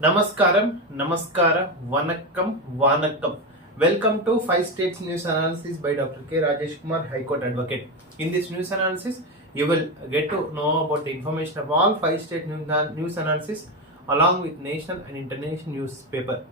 Namaskaram, Namaskara, Vanakkam, Vanakkam. Welcome to 5 States News Analysis by Dr. K. Rajesh Kumar, High Court Advocate. In this news analysis, you will get to know about the information of all 5 state news analysis along with national and international newspaper.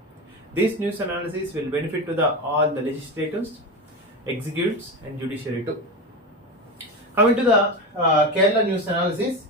This news analysis will benefit to all the legislators, executives and judiciary too. Coming to the Kerala news analysis,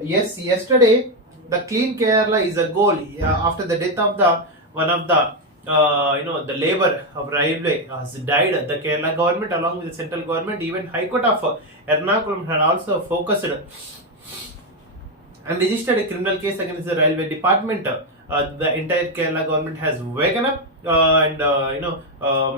yes, yesterday the clean Kerala is a goal after the death of the one of the the labor of railway has died. The Kerala government along with the central government, even High Court of Ernakulam had also focused and registered a criminal case against the railway department. The entire Kerala government has waken up and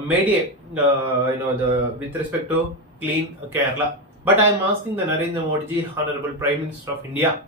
made a with respect to clean Kerala. But I am asking the Narendra Modi ji, Honorable Prime Minister of India,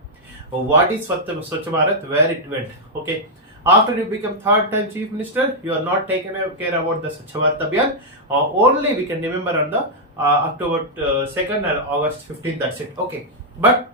what is Swachh Bharat, where it went? Okay, after you become third time chief minister, you are not taking care about the Swachh Bharat Abhiyan. Only we can remember on the October 2nd and August 15th. That's it. Okay, but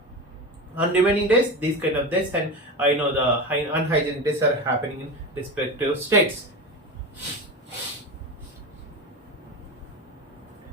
on remaining days, these kind of days and the unhygienic days are happening in respective states.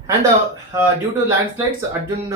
And due to landslides, Arjun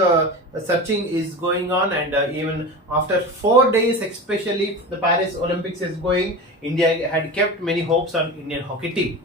searching is going on, and even after 4 days, especially the Paris Olympics is going, India had kept many hopes on Indian hockey team.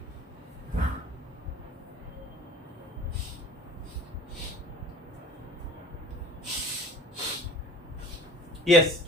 Yes,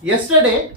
yesterday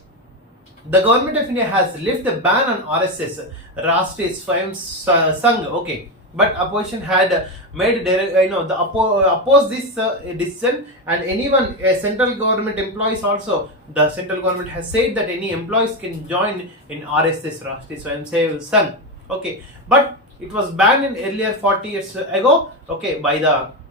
the government of India has lifted the ban on RSS, Rashtriya Swayam Sangh. Okay. But opposition had made oppose this decision, and anyone central government employees also, the central government has said that any employees can join in RSS, Rashtriya Swayamsevak Sangh. Okay, but it was banned in earlier 40 years ago. Okay, by the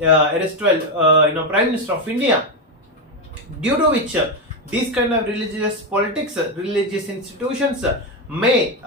erstwhile Prime Minister of India, due to which these kind of religious politics, religious institutions may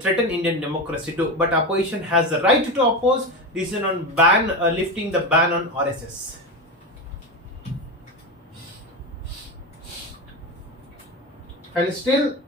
threaten Indian democracy too. But opposition has the right to oppose decision on ban lifting the ban on RSS. And still,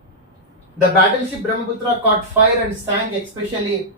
the battleship Brahmaputra caught fire and sank, especially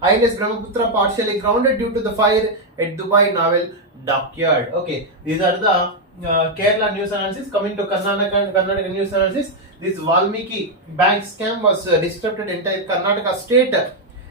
INS Brahmaputra partially grounded due to the fire at Dubai Naval Dockyard. Okay, these are the Kerala news analysis. Coming to Karnataka news analysis, this Valmiki bank scam was disrupted entire Karnataka state.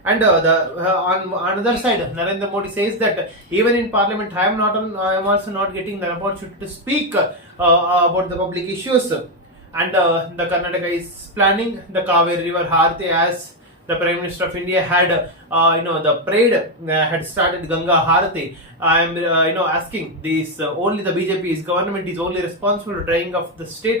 And on another side, Narendra Modi says that even in Parliament, I am also not getting the opportunity to speak about the public issues. And the Karnataka is planning the Kaveri River Harati, as the Prime Minister of India had the parade had started Ganga Harati. I am asking this only the BJP's government is only responsible for drying of the state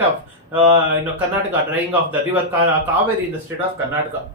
of Karnataka, drying of the river Kaveri in the state of Karnataka.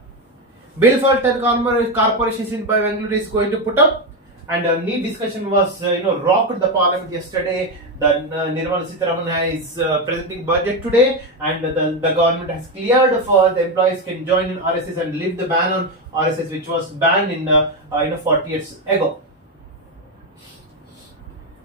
Bill for 10 corporations in Bangalore is going to put up, and a neat discussion was rocked the parliament yesterday. The Nirmala Sitharaman is presenting budget today, and the government has cleared for the employees can join in RSS and lift the ban on RSS, which was banned in 40 years ago.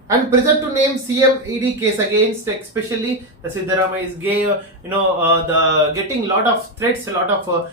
And present to name CM ED case against, especially the Siddharama is the getting lot of threats, a lot of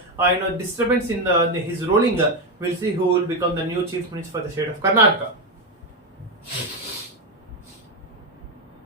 disturbance in his ruling. We'll see who will become the new chief minister for the state of Karnataka.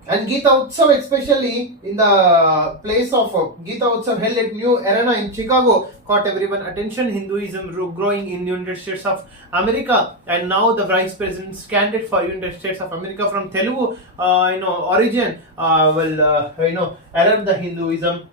And Geeta Utsav, especially in the place of Geeta Utsav held at New Arena in Chicago, caught everyone attention. Hinduism growing in the United States of America, and now the vice president's candidate for United States of America from Telugu origin will erode the Hinduism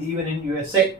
even in USA.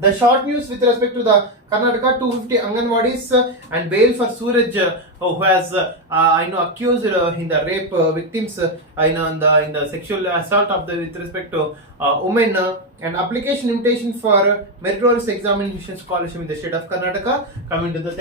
The short news with respect to the Karnataka, 250 Anganwadis and bail for Suraj, who has accused in the rape victims in the sexual assault of with respect to women, and application invitation for meritorious examination scholarship in the state of Karnataka. Coming to the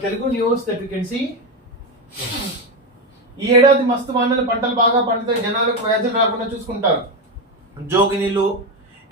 Telugu news that we can see. ఈ ఏడాది మస్తు వానలు పంటలు బాగా పండుతాయి, జనాలకు వ్యాధులు రాకుండా చూసుకుంటారు. జోగినిలు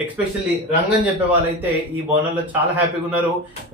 ఎస్పెషల్లీ రంగని చెప్పే వాళ్ళైతే ఈ బోనాల్లో చాలా హ్యాపీగా ఉన్నారు.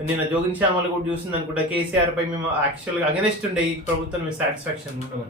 నిన్న జోగిని శ్యామలు కూడా చూసింది అనుకుంటా. కేసీఆర్ పై మేము యాక్చువల్గా అగెనెస్ట్ ఉండే ఈ ప్రభుత్వం సాటిస్ఫాక్షన్ ఉంటుంది.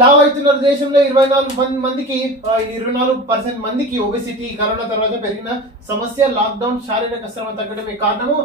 లావ్ అవుతున్నారు. దేశంలో 24% మందికి ఒబెసిటీ కరోనా తర్వాత పెరిగిన సమస్య. లాక్డౌన్, శారీరక శ్రమ తగ్గడమే కారణము.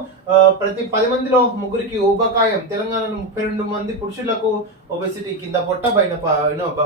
ప్రతి 10 మందిలో 3కి ఊబకాయం. తెలంగాణలో 32 మంది పురుషులకు ఒబెసిటీ, కింద పొట్ట పైన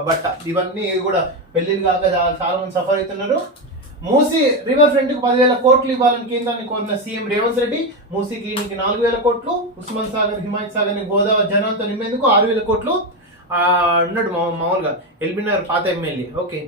బట్ట. ఇవన్నీ కూడా పెళ్లిళ్ళు కాక చాలా మంది సఫర్ అవుతున్నారు. మూసీ రివర్ ఫ్రంట్ కు 10,000 కోట్లు ఇవ్వాలని కేంద్రాన్ని కోరిన సీఎం రేవంత్ రెడ్డి. మూసీ క్లీనిక్ 4,000 కోట్లు. ఉస్మాన్ సాగర్, హిమాయత్ సాగర్ ని గోదావరి జనాలతో నింపేందుకు 6,000 కోట్లు. ఉన్నాడు మామూలుగా ఎల్బీనగర్ పాత ఎమ్మెల్యే, ఓకే,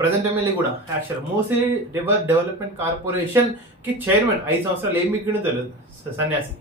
ప్రజెంట్ ఎమ్మెల్యే కూడా యాక్చువల్. మూసీ రివర్ డెవలప్మెంట్ కార్పొరేషన్ కి చైర్మన్. 5 సంవత్సరాలు ఏం మిగిలిన తెలియదు, సన్యాసి.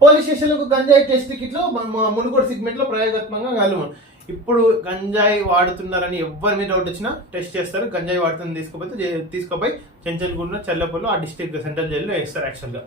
పోలీస్ స్టేషన్లకు గంజాయి టెస్ట్ కిట్లు మునుగోడు సెగ్మెంట్ లో ప్రయోగాత్మకంగా గలుము. ఇప్పుడు గంజాయి వాడుతున్నారని ఎవరి మీద డౌట్ వచ్చినా టెస్ట్ చేస్తారు. గంజాయి వాడుతుంది తీసుకుపోయి చెంచల్గూడ, చల్లపల్లి ఆ డిస్ట్రిక్ట్ సెంట్రల్ జైల్లో వేస్తారు. యాక్చువల్గా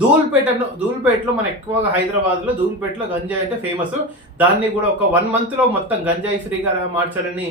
ధూల్పేటలో మన ఎక్కువగా హైదరాబాద్లో ధూల్పేటలో గంజాయి అంటే ఫేమస్. దాన్ని కూడా ఒక 1 month లో మొత్తం గంజాయి ఫ్రీగా మార్చాలని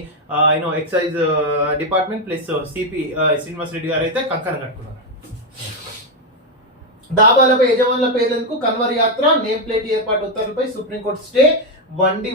excise department plus CP Srinivas Reddy గారు అయితే కంకణం కట్టుకున్నారు. దాబాలపై యజమానుల పేర్లందుకు కన్వర్ యాత్ర, నేమ్ ప్లేట్ ఏర్పాటు ఉత్తర్వులపై సుప్రీంకోర్టు స్టే.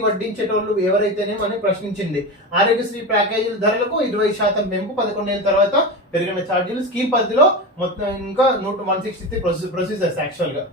వడ్డించేటోళ్ళు ఎవరైతేనేమని ప్రశ్నించింది. ఆరోగ్యశ్రీ ప్యాకేజీల ధరలకు 20% పెంపు, 11 ఏళ్ళ తర్వాత పెరిగిన ఛార్జీలు. స్కీమ్ పరిధిలో మొత్తం ఇంకా 163 ప్రొసీజర్స్. యాక్చువల్ గా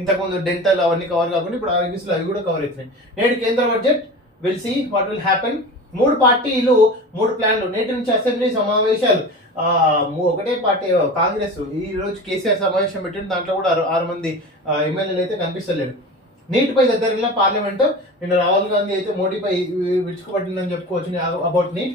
ఇంతకుముందు డెంటల్ అవన్నీ కవర్ కాకుండా ఇప్పుడు ఆరోగ్యశ్రీ అవి కూడా కవర్ అవుతున్నాయి. నేడు కేంద్ర budget, will see what will happen. 3 పార్టీలు 3 ప్లాన్లు. నేటి నుంచి అసెంబ్లీ సమావేశాలు. ఒకటే పార్టీ కాంగ్రెస్ ఈ రోజు కేసీఆర్ సమావేశం పెట్టింది. దాంట్లో కూడా 6 మంది ఎమ్మెల్యేలు అయితే కనిపిస్తలేరు. నీటిపై దగ్గర పార్లమెంట్. నిన్న రాహుల్ గాంధీ అయితే మోడీపై విరుచుకుపట్టిందని చెప్పుకోవచ్చు about NEET.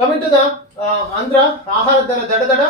Coming to the Andhra. ఆహార ధర దడదడ.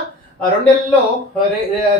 2 నెలల్లో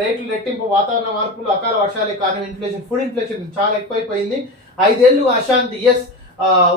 రేట్లు రెట్టింపు. వాతావరణ మార్పులు, అకాల వర్షాలే కారణం. ఇన్ఫ్లేషన్, ఫుడ్ ఇన్ఫ్లేషన్ చాలా ఎక్కువైపోయింది. 5 ఏళ్లు అశాంతి. ఎస్,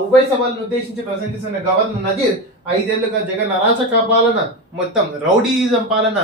ఉభయ సభలను ఉద్దేశించి ప్రసంగిస్తున్న గవర్నర్ నజీర్. 5 ఏళ్లుగా జగన్ అరాచక పాలన, మొత్తం రౌడీయిజం పాలన,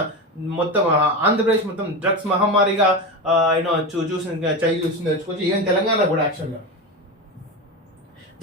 మొత్తం ఆంధ్రప్రదేశ్ మొత్తం డ్రగ్స్ మహమ్మారిగా చూస్తుంది. ఈవెన్ తెలంగాణ కూడా యాక్చువల్గా.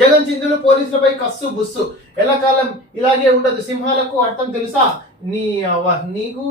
జగన్ చిందులు, పోలీసులపై కస్సు బుస్సు. ఎల్లకాలం ఇలాగే ఉండదు. సింహాలకు అర్థం తెలుసా? నీవు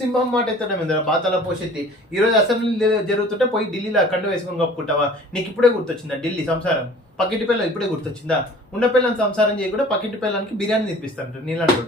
సింహం మాట ఎత్తడం బాతల పోషెత్తి. ఈ రోజు అసెంబ్లీ జరుగుతుంటే పోయి ఢిల్లీలో కండు వేసుకొని కప్పుకుంటావా? నీకు ఇప్పుడే గుర్తొచ్చిందా ఢిల్లీ సంసారం? పక్కింటి పిల్లలు ఇప్పుడే గుర్తొచ్చిందా? ఉన్న పిల్లల్ని సంసారం చేయకుండా పక్కింటి పిల్లలకి బిర్యానీ తినిపిస్తాడు నీలాంటి.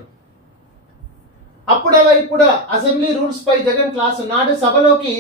అప్పుడలా ఇప్పుడు అసెంబ్లీ రూల్స్ పై జగన్ క్లాసు. నాడు సభలోకి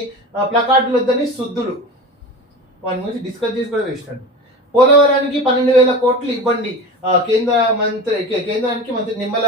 ప్లకార్డులు వద్దని సుద్దులు. వాని గురించి డిస్కస్ చేసి కూడా వేస్తాడు. పోలవరానికి 12,000 కోట్లు ఇవ్వండి. కేంద్రానికి మంత్రి నిమ్మల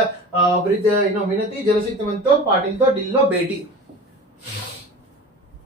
వినతి. జలశక్తి మంత్రితో పాటిల్తో ఢిల్లీలో భేటీ.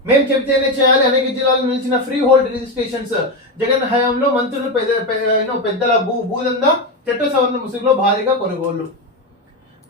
మేము చెబితేనే చేయాలి. అనేక జిల్లాల్లో నిలిచిన ఫ్రీ హోల్డ్ రిజిస్ట్రేషన్స్. జగన్ హయాంలో మంత్రులు పెద్దల భూదంద. చట్ట సవరణ ముసుగులో భారీగా కొనుగోళ్లు.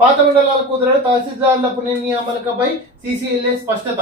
పాత మండలాల కుదరడు. తహసీల్దార్ల పునర్నియామలకపై సీసీఎల్ఏ స్పష్టత.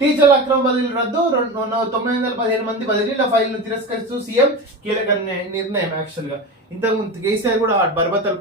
టీచర్ల అక్రమ బదిలీ రద్దు. 917 మంది బదిలీల ఫైల్ను తిరస్కరిస్తూ సీఎం కీలక నిర్ణయం. యాక్చువల్ గా ఇంతకుముందు కేసీఆర్ కూడా బర్బతల్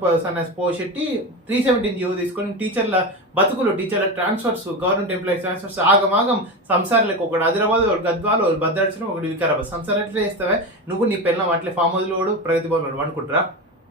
పోషెట్టి 317 జీవో తీసుకొని టీచర్ల బతుకులు, టీచర్ల ట్రాన్స్ఫర్స్, గవర్నమెంట్ ఎంప్లాయీస్ ట్రాన్స్ఫర్స్ ఆగమాగం. సంసారాలకు ఒకటి ఆదిలాబాద్, ఒకటి గద్వాల్, ఒకటి భద్రాచలం, ఒకటి వికారాబాద్. సంసారం ఎట్లా చేస్తావే నువ్వు? నీ పిల్లలు అట్లే ఫామ్ హౌస్లోడు, ప్రగతి భవన్ అనుకుంటారా?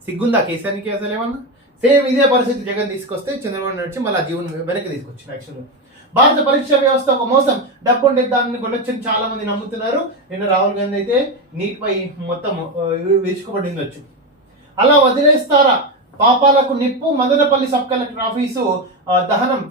సిగ్గుందా కేసీఆర్కి అసలు ఏమన్నా? సేమ్ ఇదే పరిస్థితి జగన్ తీసుకొస్తే చంద్రబాబు నుంచి మళ్ళీ ఆ జీవన్ వెనక్కి తీసుకొచ్చింది. యాక్చువల్గా భారత పరీక్షా వ్యవస్థ ఒక మోసం. డబ్బు ఉండే దాన్ని కొనొచ్చని చాలా మంది నమ్ముతున్నారు. నిన్న రాహుల్ గాంధీ అయితే నీట్ పై మొత్తం విరుచుకుపడిందొచ్చు. అలా వదిలేస్తారా? పాపాలకు నిప్పు. మదనపల్లి సబ్ కలెక్టర్ ఆఫీసు దహనం.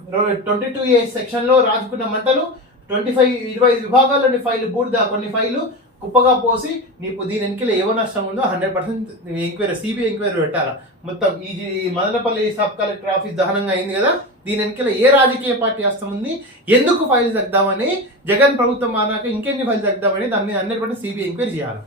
22A సెక్షన్ లో రాజుకున్న మంటలు. 25 విభాగాల్లోని ఫైలు బూడిద. కొన్ని ఫైలు కుప్పగా పోసి నీకు దీని వెనకాల ఏవో నష్టం ఉందో 100% ఎంక్వైరీ, సిబిఐ ఎంక్వైరీ పెట్టాలా. మొత్తం ఈ మదనపల్లి సబ్ కలెక్టర్ ఆఫీస్ దహనంగా అయింది కదా, దీని వెనకాల ఏ రాజకీయ పార్టీ హస్తం ఉంది, ఎందుకు ఫైల్ తగ్గుదామని, జగన్ ప్రభుత్వం మానాక ఇంకెన్ని ఫైల్ తగ్గుదామని దాని మీద 100% సిబిఐ ఎంక్వైరీ చేయాలి.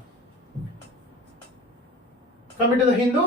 Coming to the Hindu.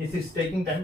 Yes, it's taking time.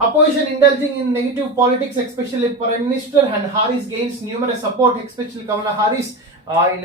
Opposition indulging in negative politics, especially Prime Minister, and Harris gains numerous support, especially Kamala Harris.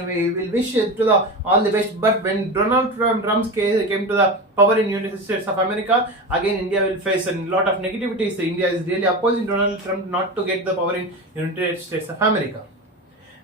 We will wish to the all the best. But when Donald Trump came to the power in United States of America, again India will face a lot of negativity. So India is really opposing Donald Trump not to get the power in United States of America.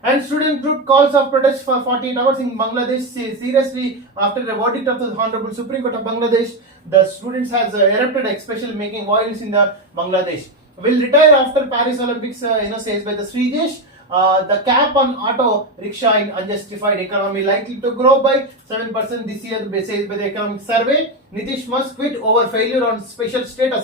And student group calls of protest for 48 hours in Bangladesh. Seriously, after the verdict of the Honorable Supreme Court of Bangladesh, the students has erupted, especially making violence in the Bangladesh. Will retire after Paris Olympics, says by the Swedish. The cap on auto rickshaw in unjustified economy likely to grow by 7% this year, says by the economic survey. Nitish must quit over failure on special status,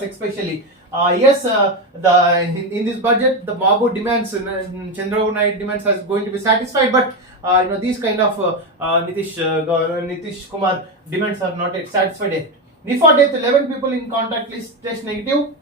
especially. In this budget, the Babu demands, Chandrababu Naidu demands is going to be satisfied, but these kind of Nitish Kumar demands are not yet satisfied yet. NIFA death, 11 people in contact list test negative.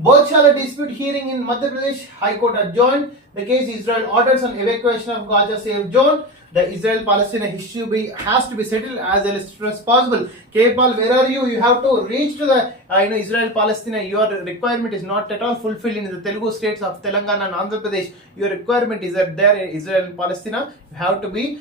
Bodhshala dispute hearing in Madhya Pradesh High Court adjourned. The case Israel orders on evacuation of Gaza safe zone. The Israel-Palestine issue has to be settled as soon as possible. Kepal, where are you? You have to reach to the Israel-Palestine. Your requirement is not at all fulfilled in the Telugu states of Telangana and Andhra Pradesh. Your requirement is that there in Israel and Palestine, you have to be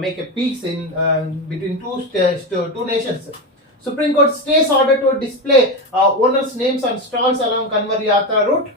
make a peace in between two nations. Supreme Court stays order to display owners' names on stalls along Kanwar Yatra route.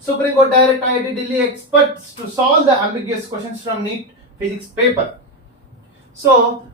Supreme Court direct IIT Delhi experts to solve the ambiguous questions from NEET physics paper. So,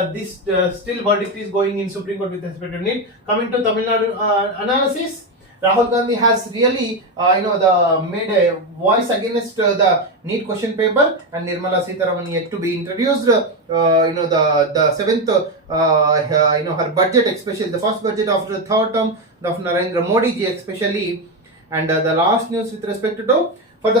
this still verdict is going in Supreme Court with respect to NEET. Coming to Tamil Nadu analysis, Rahul Gandhi has really, made a voice against the NEET question paper, and Nirmala Sitharaman yet to be introduced. The seventh, her budget, especially the first budget after the third term of Narendra Modi ji, especially. And the last news with respect to, for the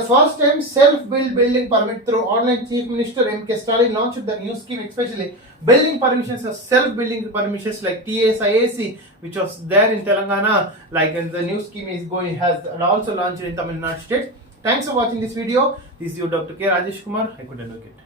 first time, self-built building permit through online. Chief Minister M.K. Stalin launched the new scheme, especially building permissions as self-building permissions like TSIAC, which was there in Telangana, and the new scheme is has also launched in Tamil Nadu state. Thanks for watching this video. This is your Dr. K. Rajesh Kumar, High Court Advocate.